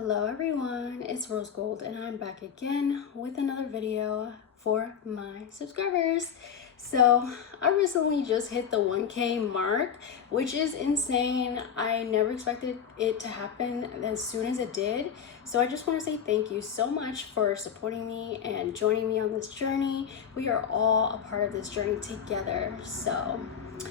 Hello everyone, it's Rose Gold and I'm back again with another video for my subscribers. So I recently just hit the 1K mark, which is insane. I never expected it to happen as soon as it did. So I just want to say thank you so much for supporting me and joining me on this journey. We are all a part of this journey together. So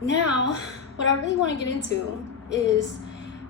now what I really want to get into is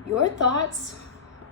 your thoughts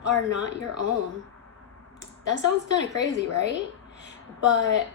are not your own. That sounds kind of crazy, right? But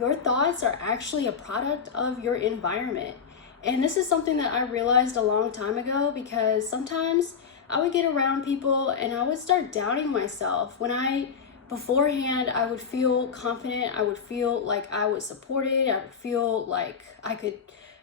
your thoughts are actually a product of your environment. And this is something that I realized a long time ago, because sometimes I would get around people and I would start doubting myself. Beforehand, I would feel confident, I would feel like I was supported, I would feel like I could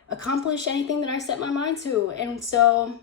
accomplish anything that I set my mind to. And so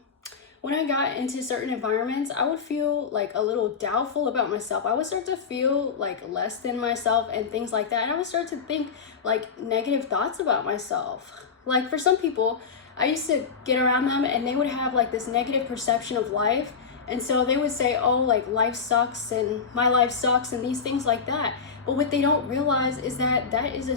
when I got into certain environments, I would feel like a little doubtful about myself. I would start to feel like less than myself and things like that. And I would start to think like negative thoughts about myself. Like for some people, I used to get around them and they would have like this negative perception of life. And so they would say, oh, like life sucks and my life sucks and these things like that. But what they don't realize is that that is a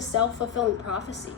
self-fulfilling prophecy.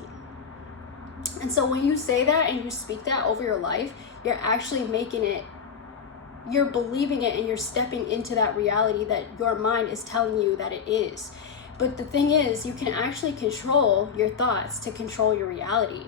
And so when you say that and you speak that over your life, you're actually you're believing it, and you're stepping into that reality that your mind is telling you that it is. But the thing is, you can actually control your thoughts to control your reality.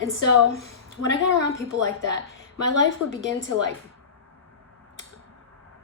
And so when I got around people like that, my life would begin to like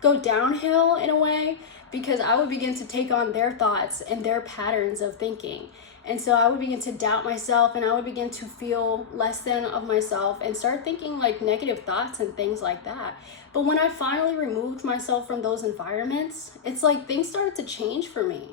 go downhill in a way, because I would begin to take on their thoughts and their patterns of thinking. And so I would begin to doubt myself, and I would begin to feel less than of myself and start thinking like negative thoughts and things like that. But when I finally removed myself from those environments, it's like things started to change for me.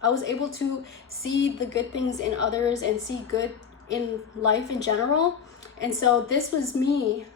I was able to see the good things in others and see good in life in general. And so this was me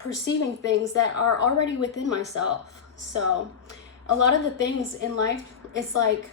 perceiving things that are already within myself. So a lot of the things in life, it's like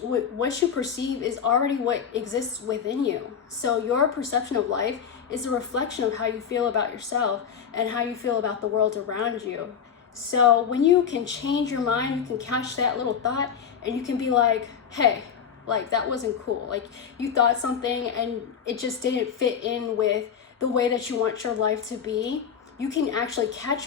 what you perceive is already what exists within you. So your perception of life is a reflection of how you feel about yourself and how you feel about the world around you. So when you can change your mind, you can catch that little thought and you can be like, hey, like that wasn't cool. Like you thought something and it just didn't fit in with the way that you want your life to be. You can actually catch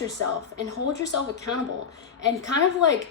yourself and hold yourself accountable and kind of like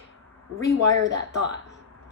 rewire that thought.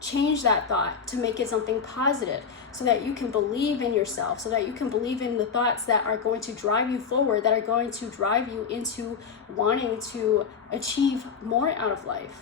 Change that thought to make it something positive, so that you can believe in yourself, so that you can believe in the thoughts that are going to drive you forward, that are going to drive you into wanting to achieve more out of life.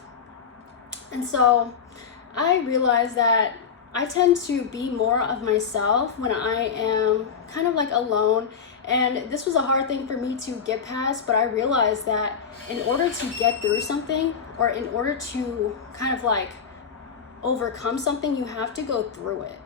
And so I realized that I tend to be more of myself when I am kind of like alone. And this was a hard thing for me to get past, but I realized that in order to get through something, or in order to kind of like overcome something, you have to go through it,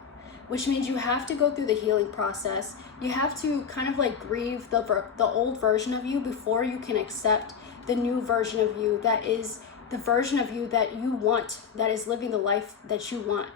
which means you have to go through the healing process. You have to kind of like grieve the old version of you before you can accept the new version of you, that is the version of you that you want, that is living the life that you want.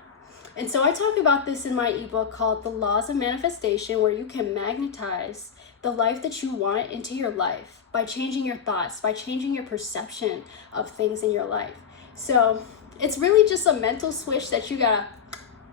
And so I talk about this in my ebook called The Laws of Manifestation, where you can magnetize the life that you want into your life by changing your thoughts, by changing your perception of things in your life. So it's really just a mental switch that you gotta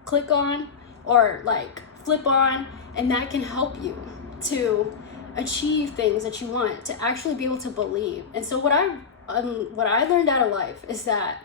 click on or like flip on, and that can help you to achieve things that you want, to actually be able to believe. And so what I learned out of life is that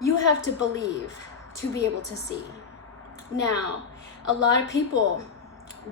you have to believe to be able to see. Now, a lot of people,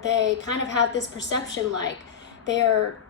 they kind of have this perception like they're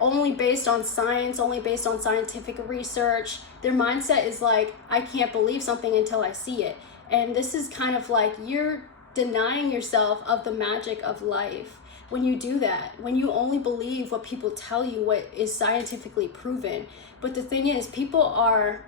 only based on science, only based on scientific research. Their mindset is like, I can't believe something until I see it. And this is kind of like you're denying yourself of the magic of life when you do that, when you only believe what people tell you, what is scientifically proven. But the thing is, people are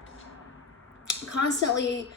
constantly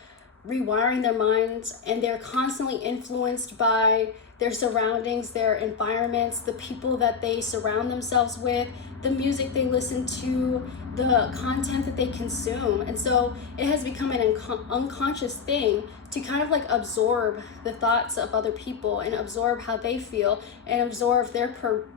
rewiring their minds, and they're constantly influenced by their surroundings, their environments, the people that they surround themselves with, the music they listen to, the content that they consume. And so it has become an unconscious thing to kind of like absorb the thoughts of other people and absorb how they feel and absorb their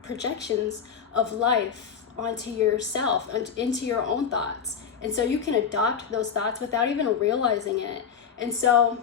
projections of life onto yourself and into your own thoughts. And so you can adopt those thoughts without even realizing it. And so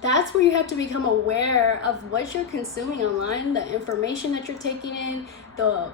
that's where you have to become aware of what you're consuming online, the information that you're taking in, the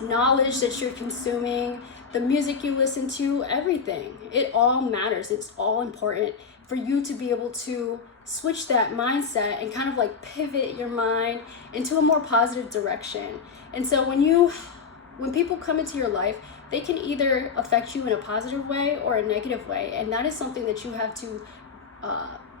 knowledge that you're consuming, the music you listen to, everything. It all matters. It's all important for you to be able to switch that mindset and kind of like pivot your mind into a more positive direction. And so when people come into your life, they can either affect you in a positive way or a negative way. And that is something that you have to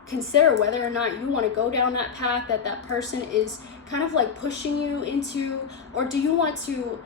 consider, whether or not you want to go down that path that person is kind of like pushing you into, or do you want to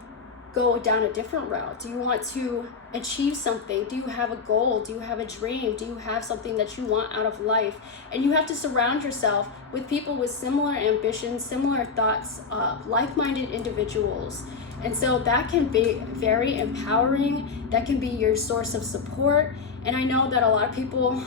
go down a different route? Do you want to achieve something? Do you have a goal? Do you have a dream? Do you have something that you want out of life? And you have to surround yourself with people with similar ambitions, similar thoughts, like-minded individuals. And so that can be very empowering. That can be your source of support. And I know that a lot of people,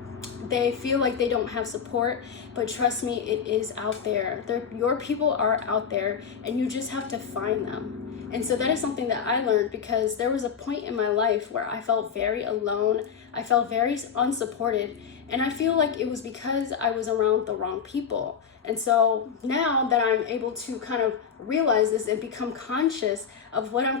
they feel like they don't have support, but trust me, it is out there. Your people are out there, and you just have to find them. And so that is something that I learned, because there was a point in my life where I felt very alone. I felt very unsupported. And I feel like it was because I was around the wrong people. And so now that I'm able to kind of realize this and become conscious of what I'm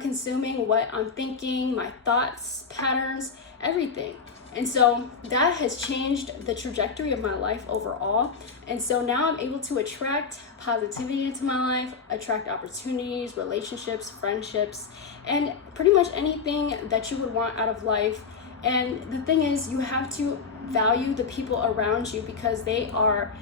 consuming, what I'm thinking, my thoughts, patterns, everything. And so that has changed the trajectory of my life overall. And so now I'm able to attract positivity into my life, attract opportunities, relationships, friendships, and pretty much anything that you would want out of life. And the thing is, you have to value the people around you, because they are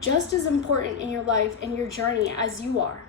just as important in your life and your journey as you are.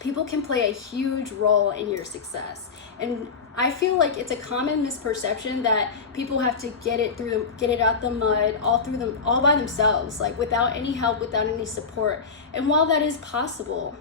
People can play a huge role in your success. And I feel like it's a common misperception that people have to get it out the mud all by themselves, like without any help, without any support. And while that is possible,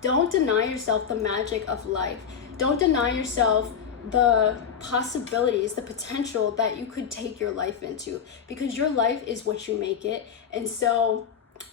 don't deny yourself the magic of life. Don't deny yourself the possibilities, the potential that you could take your life into, because your life is what you make it. And so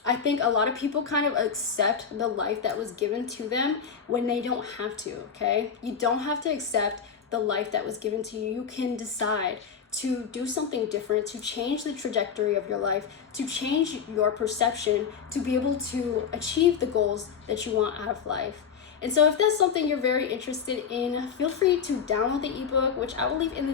I think a lot of people kind of accept the life that was given to them when they don't have to, okay? You don't have to accept the life that was given to you. You can decide to do something different, to change the trajectory of your life, to change your perception, to be able to achieve the goals that you want out of life. And so if that's something you're very interested in, feel free to download the ebook, which I will leave in the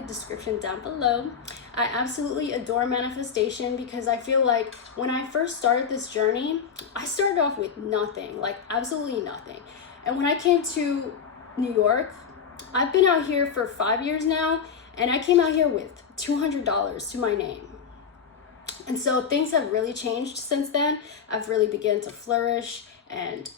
description down below. I absolutely adore manifestation, because I feel like when I first started this journey, I started off with nothing, like absolutely nothing. And when I came to New York, I've been out here for 5 years now, and I came out here with $200 to my name. And so things have really changed since then. I've really begun to flourish and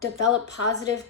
develop positive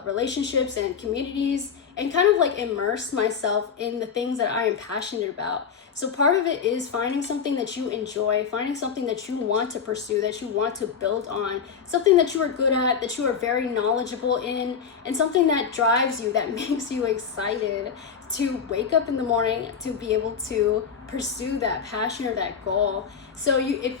relationships and communities, and kind of like immerse myself in the things that I am passionate about. So part of it is finding something that you enjoy, finding something that you want to pursue, that you want to build on, something that you are good at, that you are very knowledgeable in, and something that drives you, that makes you excited to wake up in the morning to be able to pursue that passion or that goal. So if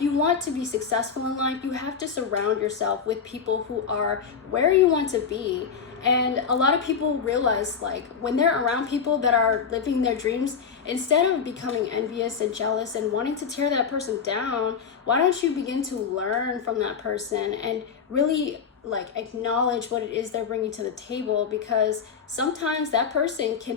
you want to be successful in life, you have to surround yourself with people who are where you want to be. And a lot of people realize, like, when they're around people that are living their dreams, instead of becoming envious and jealous and wanting to tear that person down, why don't you begin to learn from that person and really like acknowledge what it is they're bringing to the table? Because sometimes that person can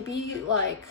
be like,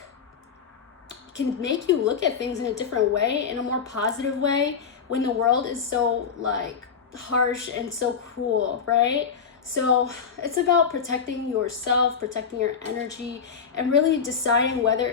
can make you look at things in a different way, in a more positive way, when the world is so like harsh and so cruel, right? So it's about protecting yourself, protecting your energy, and really deciding whether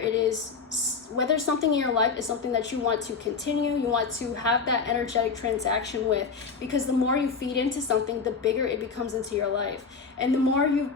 something in your life is something that you want to continue, you want to have that energetic transaction with. Because the more you feed into something, the bigger it becomes into your life. And the more you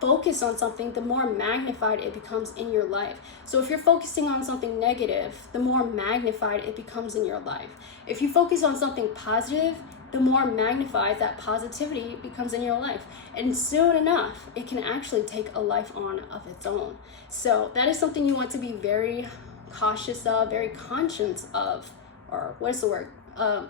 focus on something, the more magnified it becomes in your life. So if you're focusing on something negative, the more magnified it becomes in your life. If you focus on something positive, the more magnified that positivity becomes in your life. And soon enough, it can actually take a life on of its own. So that is something you want to be very cautious of, very conscious of, or what's the word?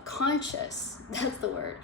conscious. That's the word.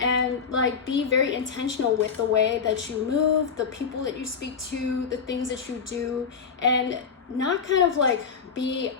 And like be very intentional with the way that you move, the people that you speak to, the things that you do, and not kind of like be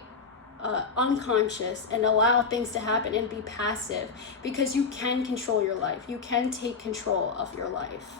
unconscious and allow things to happen and be passive, because you can control your life. You can take control of your life.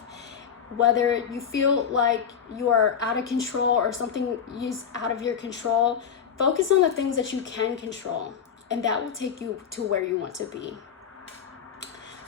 Whether you feel like you are out of control or something is out of your control, focus on the things that you can control, and that will take you to where you want to be.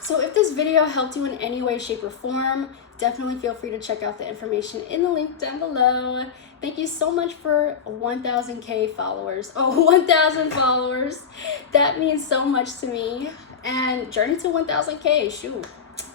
So if this video helped you in any way, shape, or form, definitely feel free to check out the information in the link down below. Thank you so much for 1,000K followers. Oh, 1,000 followers. That means so much to me. And journey to 1,000K, shoot,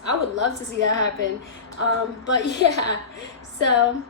I would love to see that happen. But yeah, so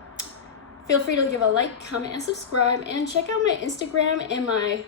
feel free to give a like, comment, and subscribe, and check out my Instagram and my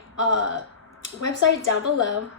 website down below.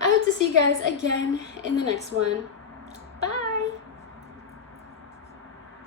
I hope to see you guys again in the next one.